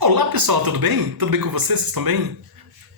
Olá pessoal, tudo bem? Tudo bem com vocês? Vocês estão bem?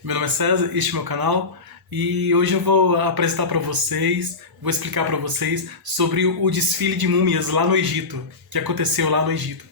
Meu nome é César, este é meu canal e hoje eu vou apresentar para vocês, vou explicar para vocês sobre o desfile de múmias lá no Egito, que aconteceu lá no Egito.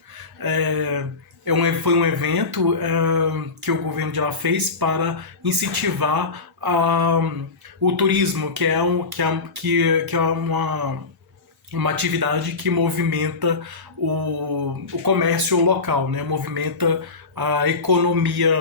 Foi um evento que o governo de lá fez para incentivar o turismo, que é uma atividade que movimenta o comércio local, né? Movimenta a economia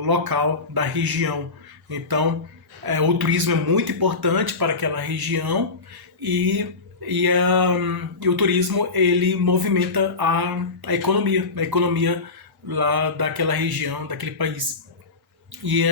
local da região. Então, o turismo é muito importante para aquela região e o turismo ele movimenta a economia lá daquela região, daquele país. E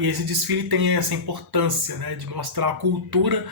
esse desfile tem essa importância, né, de mostrar a cultura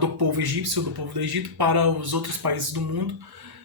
do povo egípcio, do povo do Egito, para os outros países do mundo.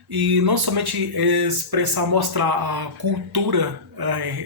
E não somente expressar, mostrar a cultura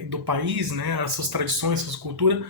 do país, né, as suas tradições, as suas culturas,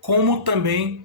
como também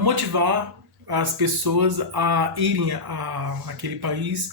motivar as pessoas a irem àquele país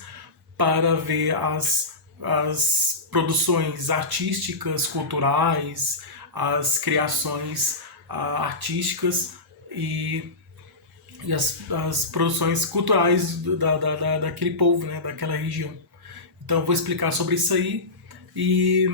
para ver as produções artísticas, culturais, as criações artísticas e as produções culturais daquele povo, né, daquela região. Então eu vou explicar sobre isso aí e,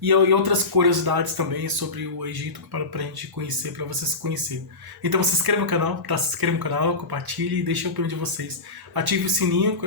e outras curiosidades também sobre o Egito para a gente conhecer, para vocês conhecerem. Então se inscreva no canal, tá? Se inscreva no canal, compartilhe e deixe a opinião de vocês. Ative o sininho,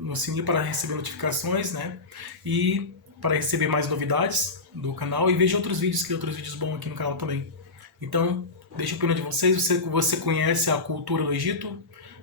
no sininho para receber notificações, né? E para receber mais novidades do canal e veja outros vídeos bons aqui no canal também. Então, deixa a opinião de vocês. Você conhece a cultura do Egito?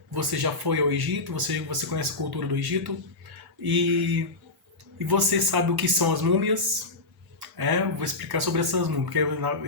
Você já foi ao Egito? Você conhece a cultura do Egito? E você sabe o que são as múmias? Vou explicar sobre essas múmias, porque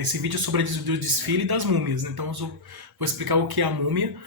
esse vídeo é sobre o desfile das múmias. Então, eu vou explicar o que é a múmia,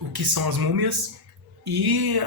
o que são as múmias e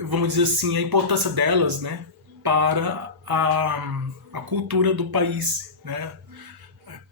vamos dizer assim, a importância delas, né, para a cultura do país, né,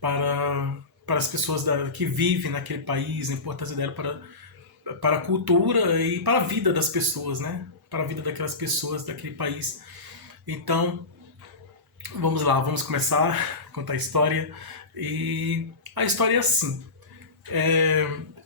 para as pessoas que vivem naquele país, a importância dela para a cultura e para a vida das pessoas, né, para a vida daquelas pessoas daquele país. Então, vamos lá, vamos começar a contar a história. E a história é assim.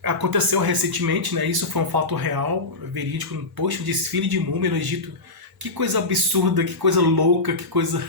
Aconteceu recentemente, né? Isso foi um fato real, verídico. Poxa, desfile de múmia no Egito. Que coisa absurda, que coisa louca, que coisa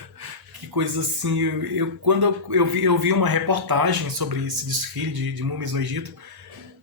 assim. Quando eu vi uma reportagem sobre esse desfile de múmias no Egito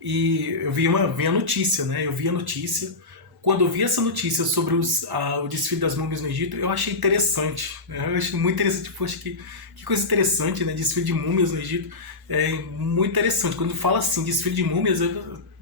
e eu vi a notícia, né? Eu vi a notícia. Quando eu vi essa notícia sobre o desfile das múmias no Egito, eu achei interessante, né? Eu achei muito interessante. Poxa, que coisa interessante, né? Desfile de múmias no Egito. É muito interessante. Quando fala assim, desfile de múmias,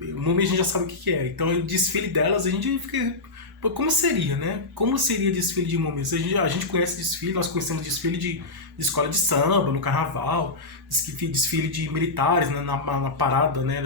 múmia a gente já sabe o que é. Então, o desfile delas, a gente fica... Pô, como seria, né? Como seria desfile de múmias? A gente conhece desfile, nós conhecemos desfile de escola de samba, no carnaval, desfile de militares, né? na parada, né?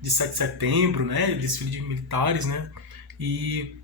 de 7 de setembro, né? Desfile de militares, né? E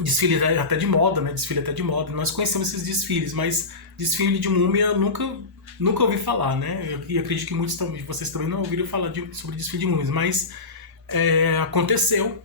desfile até de moda, né? Desfile até de moda. Nós conhecemos esses desfiles, mas desfile de múmia nunca ouvi falar, né? E acredito que muitos de vocês também não ouviram falar sobre desfile de múmias, mas aconteceu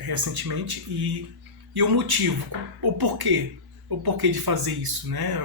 recentemente e o motivo, o porquê de fazer isso, né?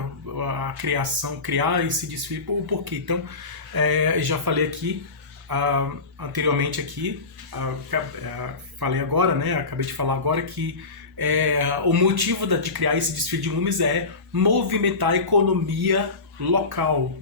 A criar esse desfile, o porquê. Então, já falei aqui anteriormente aqui, falei agora, né? Acabei de falar agora que o motivo de criar esse desfile de múmias é movimentar a economia local,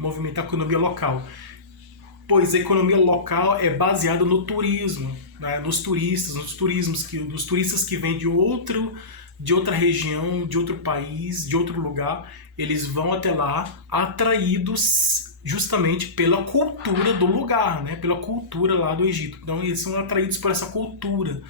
pois a economia local é baseada no turismo, né? Dos turistas que vêm de outra região, de outro país, de outro lugar, eles vão até lá atraídos justamente pela cultura do lugar, né? Pela cultura lá do Egito. Então eles são atraídos por essa cultura.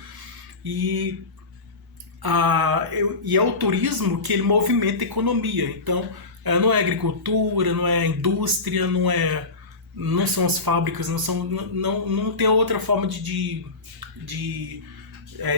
E é o turismo que ele movimenta a economia. Então não é agricultura, não é indústria, não são as fábricas, não tem outra forma de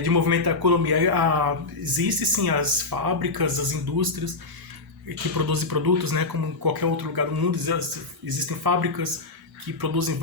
movimentar a economia. Existem sim as fábricas, as indústrias que produzem produtos, né, como em qualquer outro lugar do mundo. Existem fábricas que produzem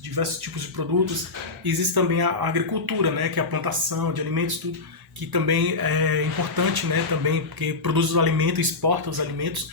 diversos tipos de produtos. Existe também a agricultura, né, que é a plantação de alimentos, tudo, que também é importante, né, também, porque produz os alimentos, exporta os alimentos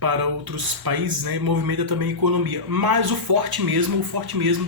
para outros países, né, e movimenta também a economia. Mas o forte mesmo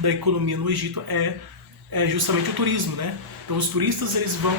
da economia no Egito é justamente o turismo, né? Então os turistas eles vão,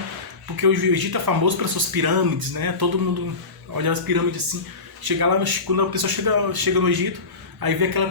porque o Egito é famoso pelas suas pirâmides, né? Todo mundo olha as pirâmides assim, chegar lá, quando a pessoa chega no Egito, aí vê aquela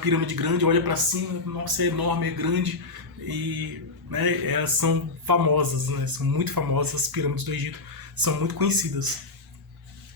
pirâmide grande, olha para cima, nossa, é enorme, é grande, e né, elas são famosas, né? São muito famosas as pirâmides do Egito, são muito conhecidas,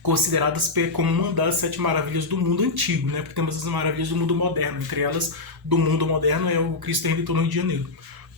consideradas como uma das 7 maravilhas do mundo antigo, né? Porque temos as maravilhas do mundo moderno, entre elas, do mundo moderno é o Cristo Redentor no Rio de Janeiro.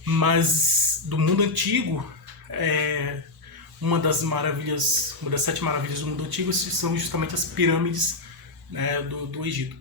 Mas do mundo antigo, uma das 7 maravilhas do mundo antigo são justamente as pirâmides, né, do Egito,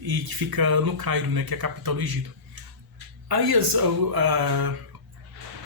e que fica no Cairo, né, que é a capital do Egito. Aí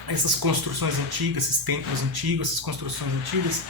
essas construções antigas, esses templos antigos, essas construções antigas,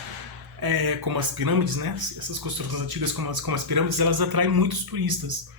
como as pirâmides, né? Essas construções antigas como as pirâmides, elas atraem muitos turistas.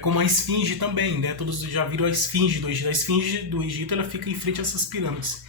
Como a esfinge também, né? Todos já viram a esfinge do Egito. A esfinge do Egito ela fica em frente a essas pirâmides.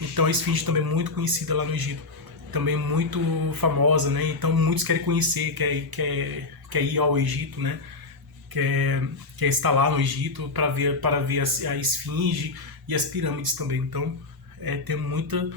Então a esfinge também é muito conhecida lá no Egito, também muito famosa, né? Então muitos querem conhecer, quer ir ao Egito, né? Quer estar lá no Egito para ver a esfinge e as pirâmides também. Então tem muita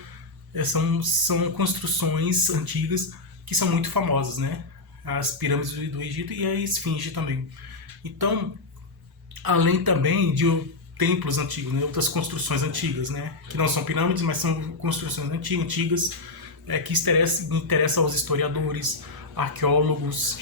são construções antigas que são muito famosas, né? As pirâmides do Egito e a esfinge também. Então, além também de templos antigos, né? Outras construções antigas, né? Que não são pirâmides, mas são construções antigas que interessam aos historiadores, arqueólogos,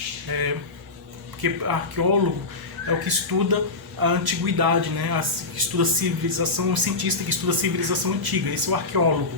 porque arqueólogo é o que estuda a antiguidade, né? Que estuda a civilização, um cientista que estuda a civilização antiga. Esse é o arqueólogo.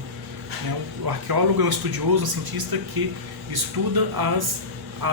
O arqueólogo é um estudioso, um cientista que estuda as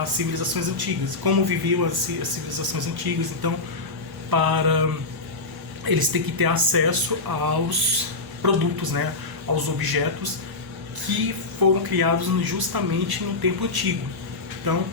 civilizações antigas, como viviam as civilizações antigas. Então, eles têm que ter acesso aos produtos, né, aos objetos que foram criados justamente no tempo antigo. Então,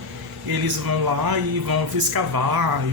eles vão lá e vão escavar e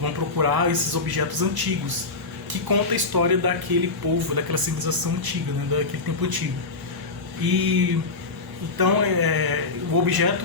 vão procurar esses objetos antigos que conta a história daquele povo, daquela civilização antiga, né, daquele tempo antigo. E então o objeto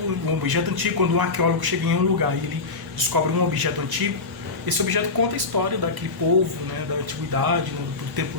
antigo, quando um arqueólogo chega em um lugar e ele descobre um objeto antigo, esse objeto conta a história daquele povo, né, da antiguidade, né,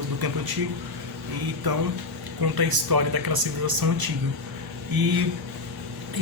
do tempo antigo, e então conta a história daquela civilização antiga. E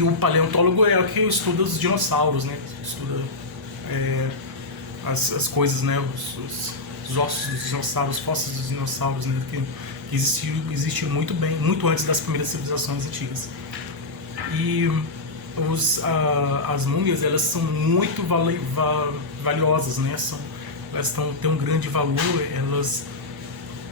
o paleontólogo é o que estuda os dinossauros, né, estuda as coisas, né, os ossos dos dinossauros, os fósseis dos dinossauros, né, que existiu muito antes das primeiras civilizações antigas. E as múmias, elas são muito valiosas, né? Elas têm um grande valor, elas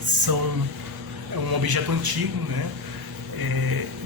são um objeto antigo, né?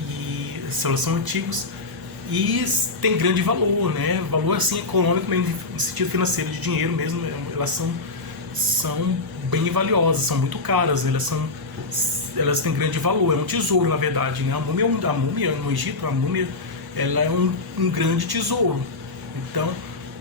E elas são antigos e tem grande valor, né? Valor assim econômico, mesmo no sentido financeiro, de dinheiro mesmo. Elas são bem valiosas, são muito caras, elas têm grande valor, é um tesouro na verdade, né? A múmia no Egito, ela é um grande tesouro. Então,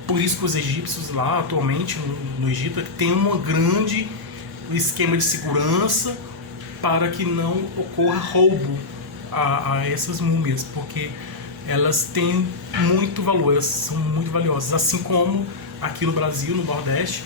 por isso que os egípcios lá atualmente no Egito tem um grande esquema de segurança para que não ocorra roubo a essas múmias, porque elas têm muito valor, elas são muito valiosas, assim como aqui no Brasil, no Nordeste,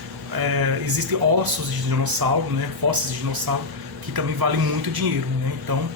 existem ossos de dinossauro, né, fósseis de dinossauro, que também valem muito dinheiro, né? Então,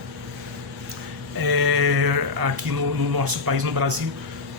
aqui no nosso país, no Brasil,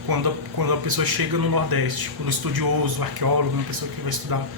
quando a pessoa chega no Nordeste, quando estudioso, arqueólogo, uma pessoa que vai estudar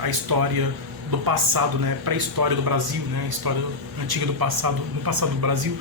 a história do passado, né, pré-história do Brasil, né, a história antiga do passado, no passado do Brasil,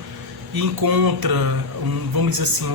e encontra, vamos dizer assim,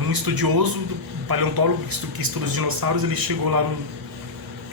um estudioso, um paleontólogo que estuda os dinossauros, ele chegou lá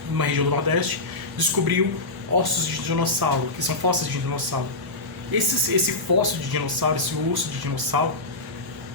numa região do Nordeste, descobriu ossos de dinossauro, que são fósseis de dinossauro. Esse fóssil de dinossauro, esse osso de dinossauro,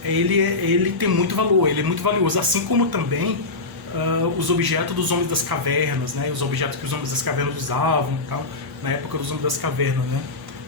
ele tem muito valor, ele é muito valioso, assim como também os objetos dos homens das cavernas, né, os objetos que os homens das cavernas usavam, tal, na época dos homens das cavernas, né,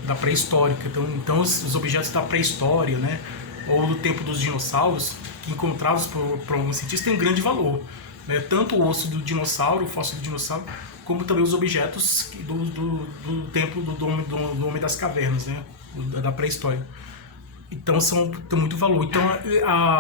da pré-histórica. Então os objetos da pré-história, né, ou do tempo dos dinossauros, que encontrados por alguns cientistas, têm um grande valor, né, tanto o osso do dinossauro, o fóssil do dinossauro, como também os objetos do tempo do homem das cavernas, né, da pré-história. Então tem muito valor. Então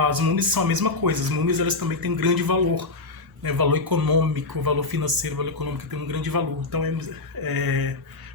as múmias são a mesma coisa. As múmias elas também têm um grande valor, né? Valor econômico, valor financeiro, valor econômico tem um grande valor. Então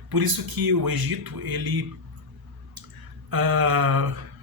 por isso que o Egito ele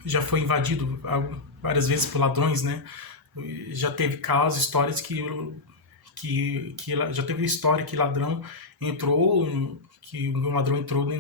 já foi invadido várias vezes por ladrões, né? Já teve casos, histórias que já teve história que um ladrão entrou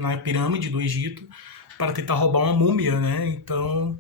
na pirâmide do Egito para tentar roubar uma múmia, né? Então,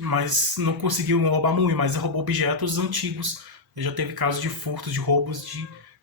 mas não conseguiu roubar a múmia, mas roubou objetos antigos. Já teve casos de furtos, de roubos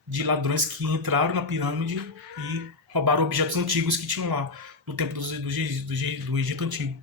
de ladrões que entraram na pirâmide e roubaram objetos antigos que tinham lá, do tempo do Egito Antigo.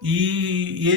E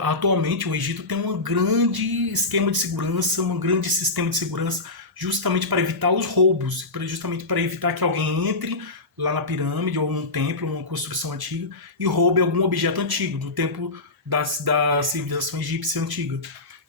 atualmente o Egito tem um grande esquema de segurança, um grande sistema de segurança, justamente para evitar os roubos, justamente para evitar que alguém entre lá na pirâmide ou num templo, uma construção antiga, e roube algum objeto antigo, do tempo da civilização egípcia antiga.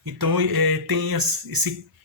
Então tem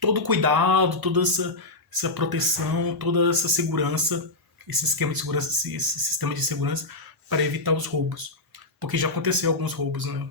todo cuidado, toda essa proteção, toda essa segurança, esse esquema de segurança, esse sistema de segurança para evitar os roubos. Porque já aconteceu alguns roubos, né?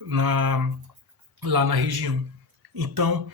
Lá na região. Então,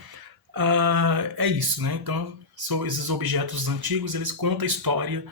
é isso, né? Então, são esses objetos antigos, eles contam a história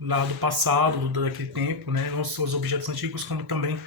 lá do passado, daquele tempo, né? Não só os objetos antigos, como também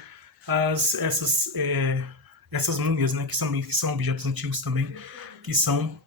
essas múmias, né? Que são objetos antigos também, que são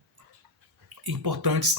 importantes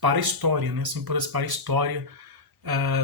para a história, né? São importantes para a história,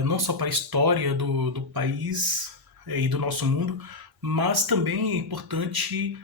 não só para a história do país e do nosso mundo, mas também é importante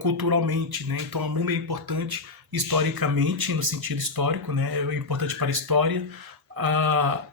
culturalmente, né? Então a múmia é importante historicamente, no sentido histórico, né? É importante para a história.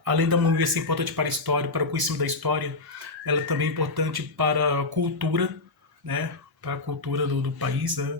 Além da múmia ser importante para a história, para o conhecimento da história, ela também é importante para a cultura, né? Para a cultura do país, né?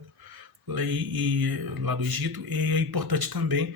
E lá do Egito. E é importante também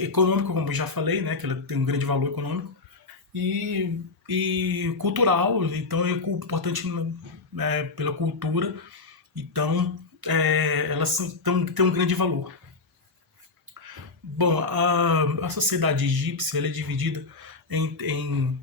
econômico, como eu já falei, né? Que ela tem um grande valor econômico. E cultural, então é importante pela cultura. Então, elas têm um grande valor. Bom, a sociedade egípcia ela é dividida em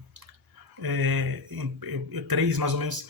três, mais ou menos,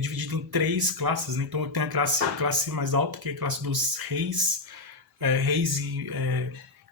dividida em três classes, né? Então tem a classe mais alta, que é a classe dos reis,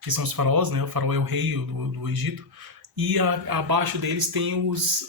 que são os faraós, né? O faraó é o rei do Egito. E abaixo deles tem os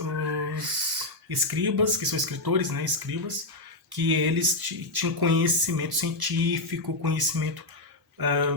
escribas, que são escritores, né? Escribas, que eles tinham conhecimento científico, conhecimento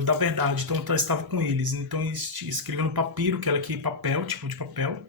da verdade. Então estava com eles. Então eles escreviam no papiro, que era aquele papel, tipo de papel,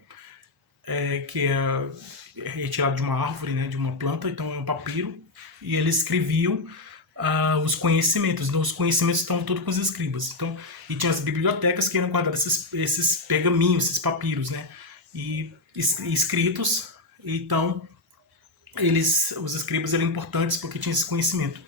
que é retirado de uma árvore, né? De uma planta. Então é um papiro. E eles escreviam os conhecimentos. Então os conhecimentos estão todos com os escribas. Então, e tinha as bibliotecas que eram guardadas esses pergaminhos, esses papiros, né? E escritos. Então os escribas eram importantes porque tinham esse conhecimento.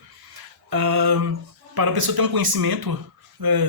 Para a pessoa ter um conhecimento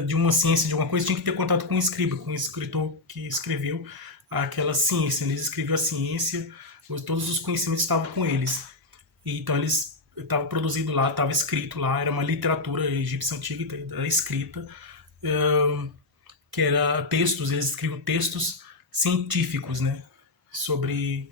de uma ciência, de alguma coisa, tinha que ter contato com um escriba, com um escritor que escreveu aquela ciência. Eles escreviam a ciência, todos os conhecimentos estavam com eles. E então eles estavam produzido lá, estava escrito lá, era uma literatura egípcia antiga, era escrita, que era textos, eles escreviam textos científicos, né, sobre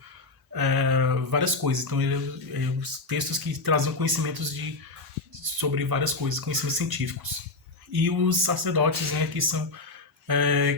várias coisas. Então os textos que traziam conhecimentos sobre várias coisas, conhecimentos científicos. E os sacerdotes, né, que são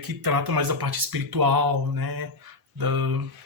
que tratam mais da parte espiritual, né,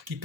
que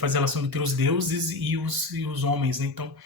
faz relação entre os deuses e os homens, né? Então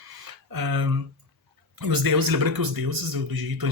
os deuses, lembrando que os deuses do Egito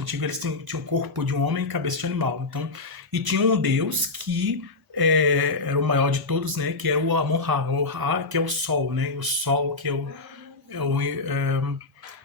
Antigo, eles tinham o corpo de um homem e cabeça de animal. Então, e tinha um deus que era o maior de todos, né, que era o Amon-Ra. O Ra, que é o sol, né? O sol que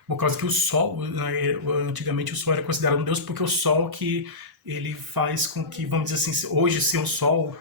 por causa que o sol, né, antigamente o sol era considerado um deus, porque o sol que ele faz com que, vamos dizer assim, hoje sem o sol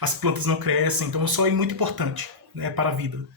as plantas não crescem. Então o sol é muito importante, né, para a vida.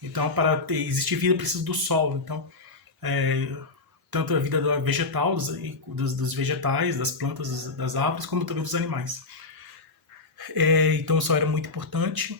Então, para existir vida, precisa do sol. Então, tanto a vida vegetal, dos vegetais, das plantas, das árvores, como também dos animais. Então, o sol era muito importante.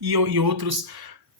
E outros...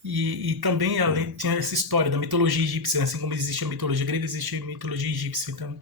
E também tinha essa história da mitologia egípcia, assim como existe a mitologia grega, existe a mitologia egípcia. Então,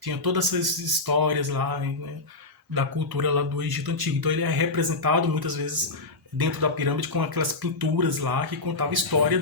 tinha todas essas histórias lá, né? da cultura lá do Egito Antigo. Então ele é representado muitas vezes dentro da pirâmide com aquelas pinturas lá que contavam a história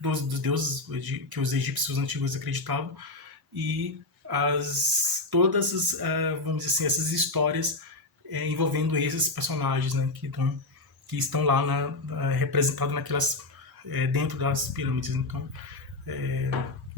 dos deuses que os egípcios antigos acreditavam e todas as, vamos dizer assim, essas histórias envolvendo esses personagens, né, que estão lá representados dentro das pirâmides. Então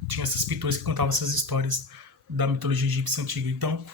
tinha essas pinturas que contavam essas histórias da mitologia egípcia antiga. Então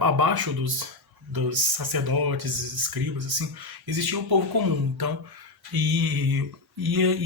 abaixo dos sacerdotes, escribas, assim, existia o povo comum. Então, e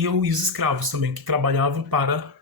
os escravos também, que trabalhavam para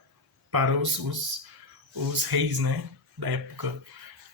os reis, né, da época.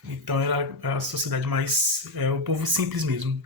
Então era a sociedade mais, o povo simples mesmo.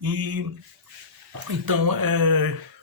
E então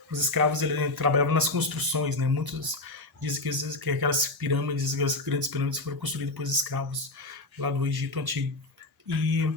os escravos trabalhavam nas construções, né? Muitos dizem que aquelas pirâmides, as grandes pirâmides foram construídas por escravos lá do Egito Antigo. E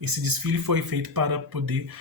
esse desfile foi feito para poder,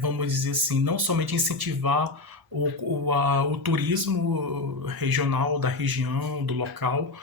vamos dizer assim, não somente incentivar o turismo regional da região, do local,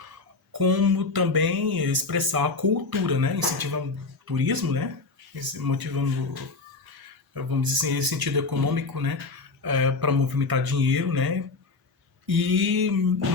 como também expressar a cultura, né? Incentivando o turismo, né? Motivando, vamos dizer assim, esse sentido econômico, né? Para movimentar dinheiro, né?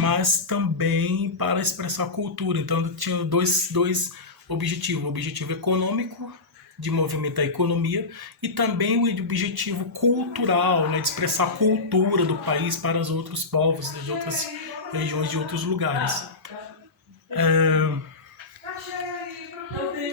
Mas também para expressar a cultura. Então tinha dois objetivos: o objetivo econômico, de movimentar a economia, e também o objetivo cultural, né, de expressar a cultura do país para os outros povos de outras regiões, de outros lugares.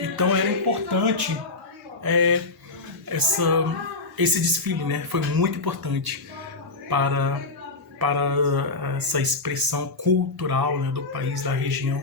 Então era importante esse desfile, né? Foi muito importante para essa expressão cultural, né, do país, da região.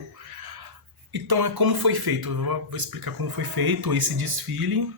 Então, como foi feito? Eu vou explicar como foi feito esse desfile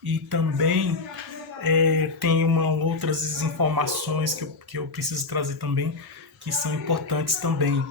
e também tem outras informações que eu preciso trazer também, que são importantes também.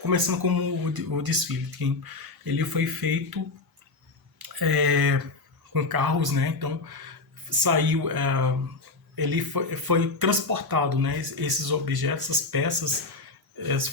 Começando com o desfile, que ele foi feito com carros, né? Então, saiu... ele foi transportado, né? Esses objetos, essas peças,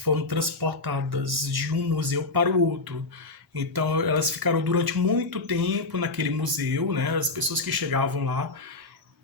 foram transportadas de um museu para o outro. Então elas ficaram durante muito tempo naquele museu, né? As pessoas que chegavam lá,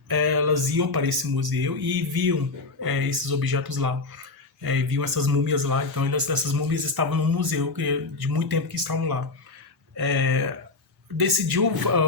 elas iam para esse museu e viam esses objetos lá, viam essas múmias lá. Então essas múmias estavam no museu de muito tempo que estavam lá.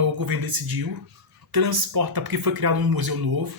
O governo decidiu transportar, porque foi criado um museu novo.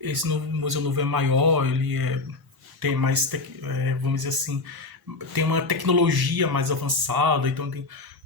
Esse museu novo é maior, ele tem mais, vamos dizer assim, tem uma tecnologia mais avançada, então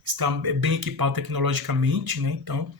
está bem equipado tecnologicamente, né? Então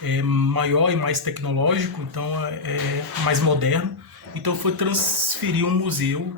é maior e mais tecnológico, então é mais moderno. Então foi transferir um museu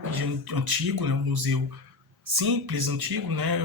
antigo, né? Um museu simples, antigo, né?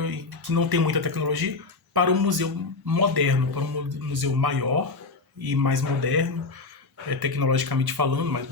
Que não tem muita tecnologia, para um museu moderno, para um museu maior e mais moderno, tecnologicamente falando, mas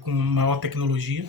com maior tecnologia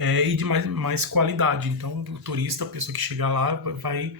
e de mais qualidade. Então, o turista, a pessoa que chegar lá, vai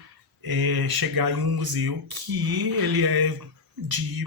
chegar em um museu que ele é de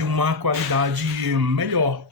uma qualidade melhor.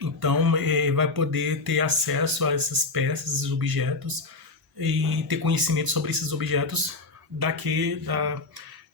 Então, vai poder ter acesso a essas peças, esses objetos, e ter conhecimento sobre esses objetos,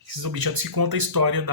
esses objetos que contam a história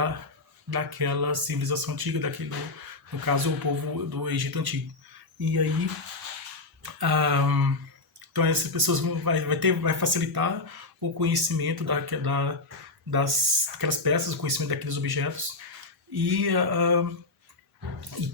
daquela civilização antiga, no caso, o povo do Egito Antigo. E aí, então essas pessoas vai facilitar o conhecimento daquelas peças, o conhecimento daqueles objetos, e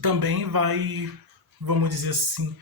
também vai, vamos dizer assim,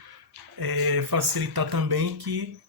facilitar também que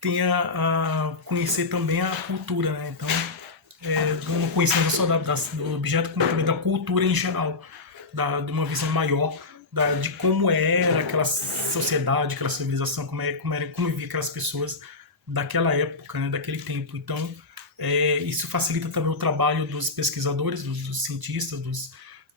tenha a conhecer também a cultura, né? Então, não conhecer não só do objeto, como também da cultura em geral, de uma visão maior de como era aquela sociedade, aquela civilização, como vivia aquelas pessoas daquela época, né, daquele tempo. Então, isso facilita também o trabalho dos pesquisadores, dos cientistas,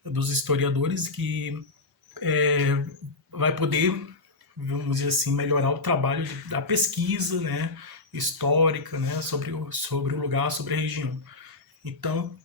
dos historiadores, que vai poder, vamos dizer assim, melhorar o trabalho da pesquisa, né, histórica, né, sobre o lugar, sobre a região. Então,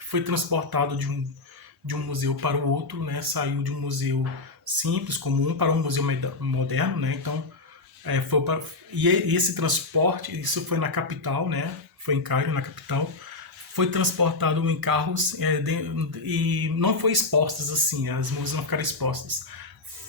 foi transportado de um museu para o outro, né? Saiu de um museu simples, comum, para um museu moderno, né? Então, e esse transporte, isso foi na capital, né? Foi em Cairo, na capital. Foi transportado em carros e não foi expostas assim, as múmias não ficaram expostas.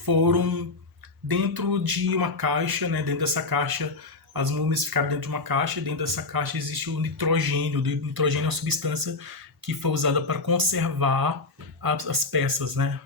Foram dentro de uma caixa, né? Dentro dessa caixa, as múmias ficaram dentro de uma caixa, e dentro dessa caixa existe o nitrogênio. O nitrogênio é uma substância que foi usada para conservar as peças, né?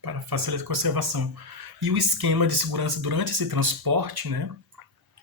Para facilitar a conservação. E o esquema de segurança durante esse transporte, né?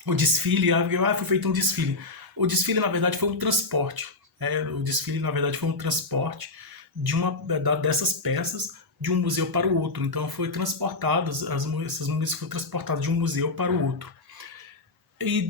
O desfile, foi feito um desfile. O desfile, na verdade, foi um transporte. O desfile, na verdade, foi um transporte dessas peças de um museu para o outro. Então, foi transportado, essas múmias foram transportadas de um museu para o outro. E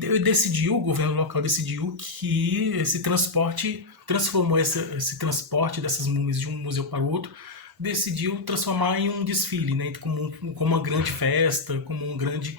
o governo local decidiu que esse transporte, transformou esse transporte dessas múmias de um museu para o outro, decidiu transformar em um desfile, né? Como uma grande festa, como uma grande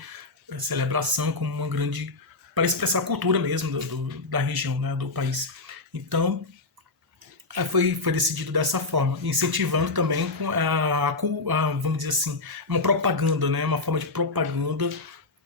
celebração, como uma grande... para expressar a cultura mesmo da região, né? Do país. Então, foi decidido dessa forma, incentivando também vamos dizer assim, uma propaganda, né? Uma forma de propaganda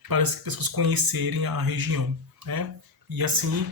para as pessoas conhecerem a região, né? E assim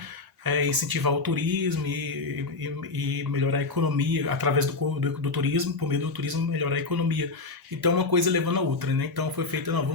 incentivar o turismo e melhorar a economia através do turismo, por meio do turismo melhorar a economia. Então uma coisa levando a outra, né? Então foi feito, não,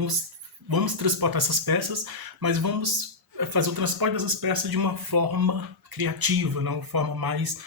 vamos transportar essas peças, mas vamos fazer o transporte dessas peças de uma forma criativa, né? Uma forma mais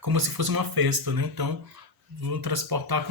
como se fosse uma festa, né? Então vamos transportar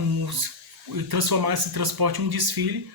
transformar esse transporte em um desfile,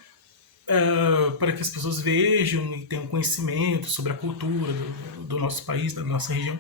para que as pessoas vejam e tenham conhecimento sobre a cultura do nosso país, da nossa região,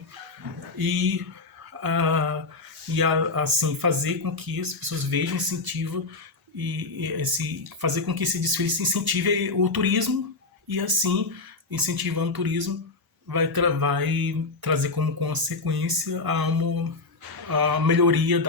e, assim fazer com que as pessoas vejam, incentiva fazer com que esse desfile se incentive o turismo, e assim incentivando o turismo vai trazer como consequência a melhoria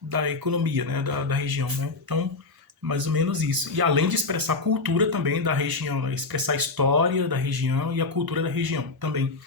da economia, né, da região, né? Então, mais ou menos isso. E além de expressar a cultura também da região, né? Expressar a história da região e a cultura da região também.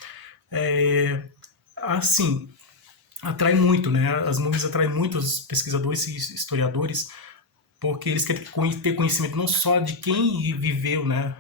Assim, atrai muito, né? As múmias atraem muito os pesquisadores e historiadores, porque eles querem ter conhecimento não só de quem viveu, né?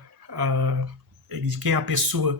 De quem é a pessoa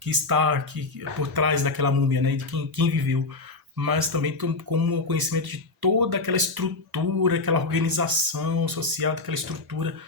que está aqui por trás daquela múmia, né? De quem viveu, mas também como conhecimento de toda aquela estrutura, aquela organização social, daquela estrutura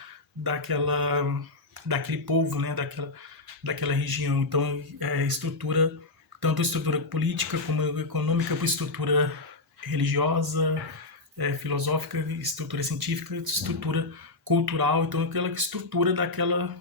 daquele povo, né? Daquela região. Então, estrutura, tanto estrutura política como econômica, como estrutura religiosa, filosófica, estrutura científica, estrutura cultural. Então, aquela estrutura daquela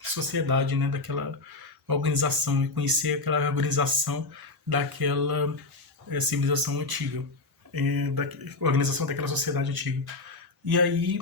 sociedade, né? Daquela organização, e conhecer aquela organização daquela civilização antiga, da organização daquela sociedade antiga. E aí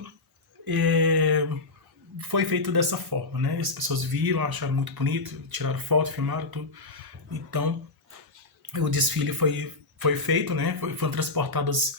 foi feito dessa forma, né? As pessoas viram, acharam muito bonito, tiraram foto, filmaram tudo. Então o desfile foi feito, né? Foram transportadas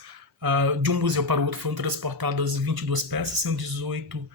de um museu para o outro, foram transportadas 22 peças, sendo 18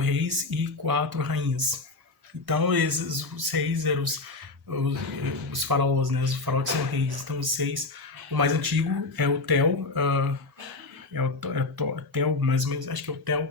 reis e 4 rainhas. Então os reis eram os faraós, né? Os faraós que são reis. Então os seis, o mais antigo é o Tel, Tel, mais ou menos, acho que é o Tel,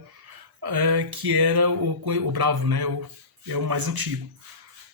que era o bravo, né? É o mais antigo.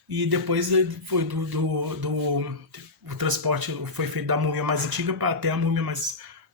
E depois foi o transporte foi feito da múmia mais antiga até a múmia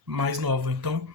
mais nova. Então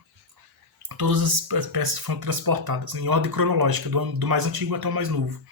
todas as peças foram transportadas em ordem cronológica, do mais antigo até o mais novo.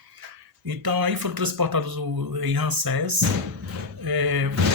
Então aí foram transportados o rei Ramsés,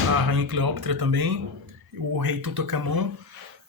a rainha Cleópatra também, o rei Tutankhamon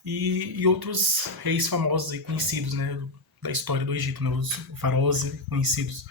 e outros reis famosos e conhecidos, né, da história do Egito, né, os faraós conhecidos.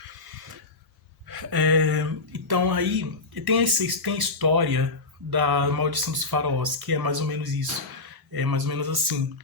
Então aí tem a história da maldição dos faraós, que é mais ou menos isso. É mais ou menos assim.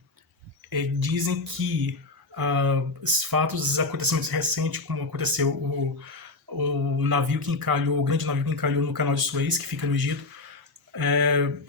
Dizem que os fatos, os acontecimentos recentes, como aconteceu o navio que encalhou, o grande navio que encalhou no canal de Suez, que fica no Egito,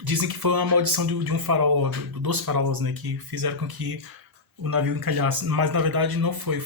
dizem que foi uma maldição de um faraó, dos faraós, né, que fizeram com que o navio encalhasse, mas na verdade não foram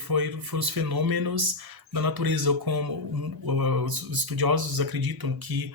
os fenômenos da natureza, como os estudiosos acreditam que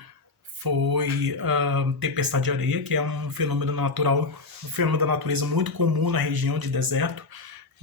foi tempestade de areia, que é um fenômeno natural, um fenômeno da natureza muito comum na região de deserto,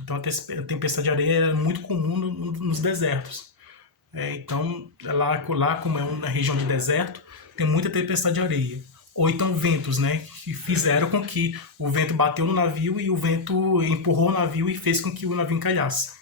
Então a tempestade de areia é muito comum nos desertos. Então, lá como é uma região de deserto, tem muita tempestade de areia. Ou então ventos, né, que fizeram com que o vento bateu no navio e o vento empurrou o navio e fez com que o navio encalhasse.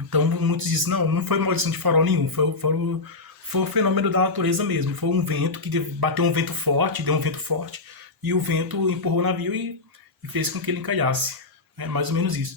Então, muitos dizem, não foi maldição de farol nenhum, foi um fenômeno da natureza mesmo. Foi um vento que bateu um vento forte, deu um vento forte, e o vento empurrou o navio e fez com que ele encalhasse. É mais ou menos isso.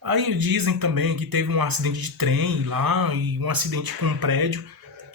Aí dizem também que teve um acidente de trem lá, e um acidente com um prédio,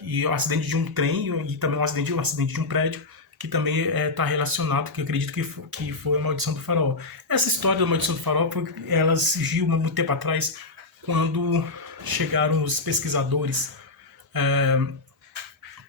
e um acidente de um trem, e também um acidente de um prédio, que também está relacionado, que eu acredito que foi a maldição do faraó. Essa história da maldição do faraó, ela surgiu muito tempo atrás, quando chegaram os pesquisadores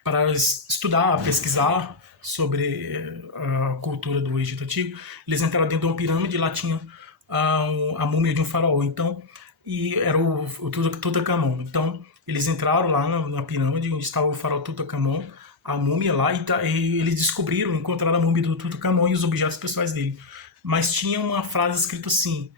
para estudar, pesquisar sobre a cultura do Egito Antigo. Eles entraram dentro de uma pirâmide e lá tinha a múmia de um faraó. Então, e era o Tutankhamon. Então, eles entraram lá na pirâmide onde estava o faraó Tutankhamon, a múmia lá, e eles encontraram a múmia do Tutankhamon e os objetos pessoais dele. Mas tinha uma frase escrita assim: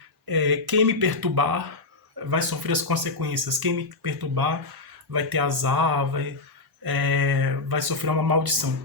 quem me perturbar vai sofrer as consequências, quem me perturbar vai ter azar, vai sofrer uma maldição.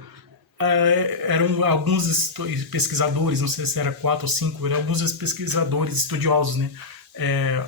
Eram alguns pesquisadores, não sei se era 4 ou 5, eram alguns pesquisadores estudiosos, né?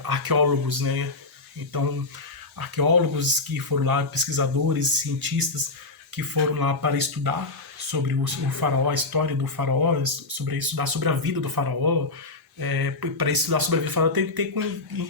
Arqueólogos, né? Então, arqueólogos que foram lá, pesquisadores, cientistas que foram lá para estudar sobre o faraó, a história do faraó, estudar sobre a vida do faraó. Para estudar sobre a vida do faraó tem que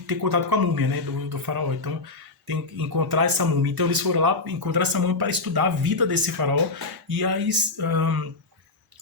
ter contato com a múmia, né, do faraó. Então tem que encontrar essa múmia. Então eles foram lá encontrar essa múmia para estudar a vida desse faraó e aí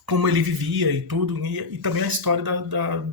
como ele vivia e tudo, e também a história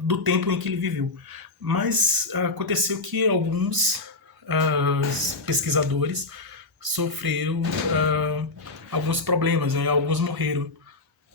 do tempo em que ele viveu. Mas aconteceu que alguns pesquisadores sofreram alguns problemas, né? Alguns morreram.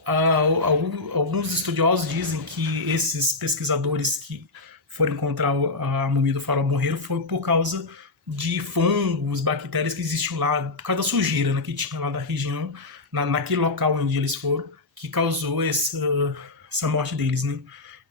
Alguns estudiosos dizem que esses pesquisadores que foram encontrar a múmia do faraó morreram foi por causa de fungos, bactérias que existiam lá, por causa da sujeira, né, que tinha lá da região, naquele local onde eles foram, que causou essa morte deles, né?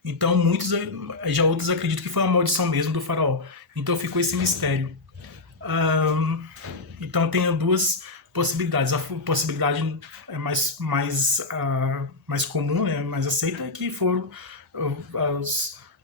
Então muitos, já outros acreditam que foi uma maldição mesmo do faraó. Então ficou esse mistério. Então tem duas possibilidades. A possibilidade mais comum, né, mais aceita, é que foram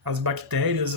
as bactérias,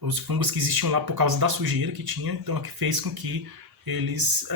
os fungos que existiam lá por causa da sujeira que tinha, então que fez com que eles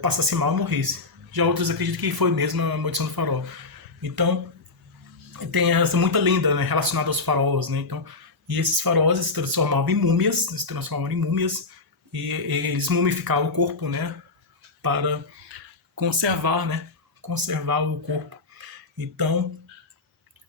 passassem mal e morressem. Já outros acreditam que foi mesmo a maldição do faraó. Então tem muita lenda, né, relacionada aos faraós, né? Então, e esses faraós se transformavam em múmias, e eles mumificavam o corpo, né, para conservar, né, conservar o corpo. Então,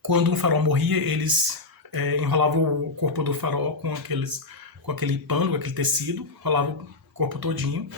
quando um faraó morria, eles enrolavam o corpo do faraó com aquele pano, com aquele tecido, enrolavam o corpo todinho,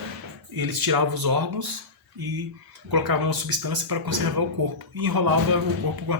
eles tiravam os órgãos e colocavam uma substância para conservar o corpo, e enrolava o corpo com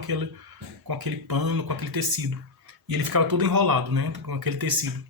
aquele pano, com aquele tecido. E ele ficava todo enrolado, né, com aquele tecido.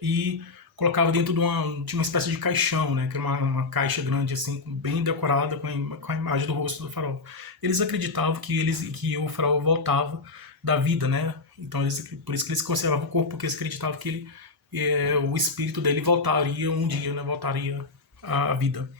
E colocava dentro de uma espécie de caixão, né, que era uma caixa grande, assim, bem decorada com a imagem do rosto do faraó. Eles acreditavam que o faraó voltava da vida, né? Então por isso que eles conservavam o corpo, porque eles acreditavam que o espírito dele voltaria um dia, né? Voltaria à vida.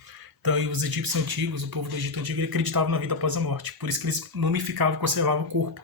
Então, e os egípcios antigos, o povo do Egito antigo, ele acreditava na vida após a morte. Por isso que eles mumificavam, conservavam o corpo,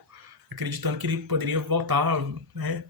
acreditando que ele poderia voltar, né,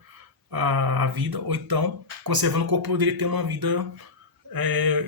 à vida, ou então, conservando o corpo, poderia ter uma vida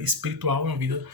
espiritual, uma vida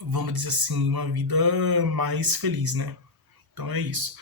vamos dizer assim, uma vida mais feliz, né? Então é isso.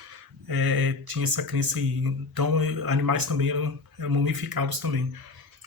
Tinha essa crença aí. Então, animais também eram mumificados também,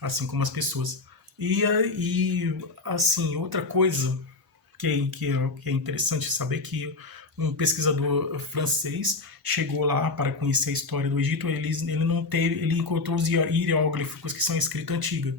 assim como as pessoas. E assim, outra coisa que é interessante saber, que um pesquisador francês chegou lá para conhecer a história do Egito. Ele encontrou os hieróglifos, que são a escrita antiga,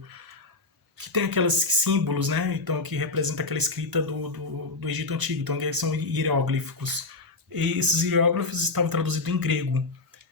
que tem aqueles símbolos, né? Então, que representa aquela escrita do Egito antigo. Então, eles são hieróglifos. E esses hieróglifos estavam traduzidos em grego.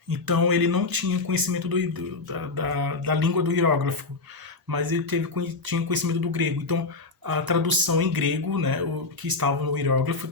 Então, ele não tinha conhecimento da língua do hieróglifo, mas ele tinha conhecimento do grego. Então, a tradução em grego, né, o que estava no hieróglifo,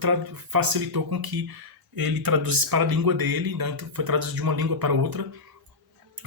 facilitou com que ele traduzisse para a língua dele, né? Então, foi traduzido de uma língua para outra,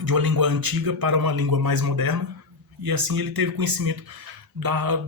de uma língua antiga para uma língua mais moderna, e assim ele teve conhecimento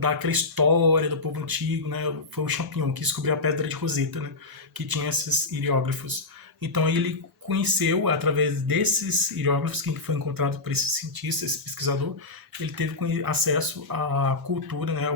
daquela história do povo antigo, né? Foi o Champollion que descobriu a pedra de Roseta, né? Que tinha esses hieróglifos. Então ele conheceu, através desses hieróglifos que foi encontrado por esse cientista, esse pesquisador, ele teve acesso à cultura, né?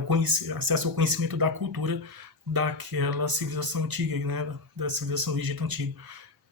Acesso ao conhecimento da cultura daquela civilização antiga, né? Da civilização do Egito Antigo.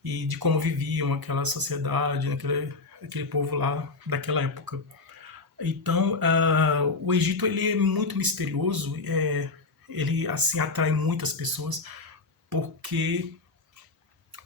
E de como viviam aquela sociedade, aquele povo lá daquela época. Então, o Egito ele é muito misterioso, ele assim atrai muitas pessoas porque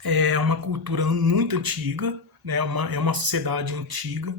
é uma cultura muito antiga, né? É uma sociedade antiga,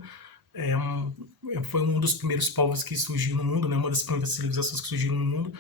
foi um dos primeiros povos que surgiu no mundo, né? Uma das primeiras civilizações que surgiram no mundo,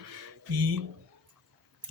e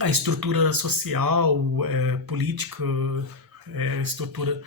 a estrutura social, política, estrutura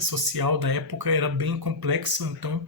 social da época era bem complexa, então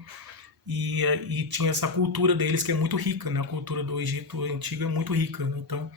e tinha essa cultura deles que é muito rica, né? A cultura do Egito antigo é muito rica, né? Então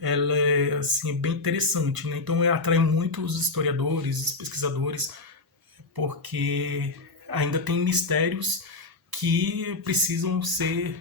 ela é assim bem interessante, né? Então atrai muito os historiadores, os pesquisadores, porque ainda tem mistérios que precisam ser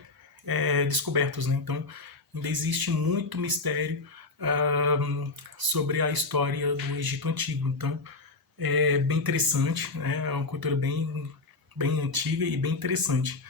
descobertos, né? Então ainda existe muito mistério sobre a história do Egito Antigo. Então é bem interessante, né? É uma cultura bem antiga e bem interessante.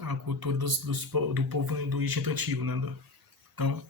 A cultura do povo do Egito Antigo, né? Então,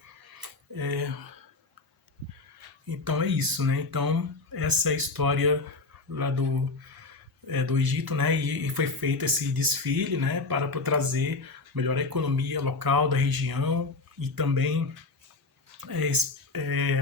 então é isso, né? Então essa é a história lá do Egito, né? E foi feito esse desfile, né? Para trazer melhor a economia local da região e também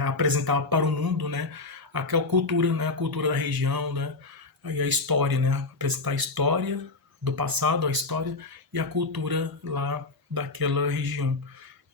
apresentar para o mundo, né? Aquela cultura, né? A cultura da região, né? E a história, né? Apresentar a história do passado, a história e a cultura lá daquela região.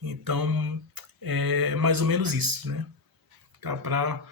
Então, é mais ou menos isso, né? Tá? Para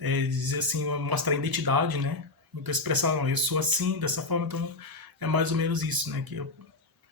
dizer assim, mostrar a identidade, né? Então, expressar, não, eu sou assim, dessa forma, então é mais ou menos isso, né? Que eu,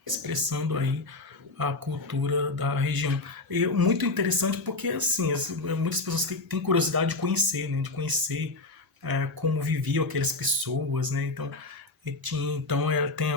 expressando aí a cultura da região. E muito interessante porque, assim, muitas pessoas têm curiosidade de conhecer, né? De conhecer como viviam aquelas pessoas, né? Então, tem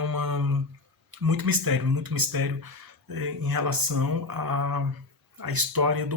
muito mistério em relação à história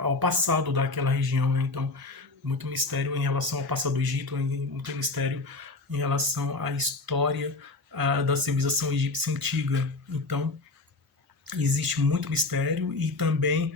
ao passado daquela região, né? Então, muito mistério em relação ao passado do Egito, muito mistério em relação à história da civilização egípcia antiga. Então, existe muito mistério e também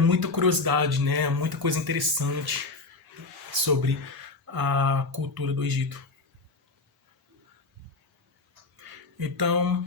muita curiosidade, né? Muita coisa interessante sobre a cultura do Egito. Então,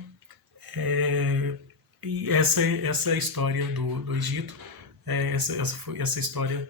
e essa é a história do Egito. Essa história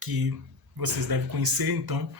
que vocês devem conhecer, então.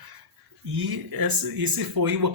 E esse foi o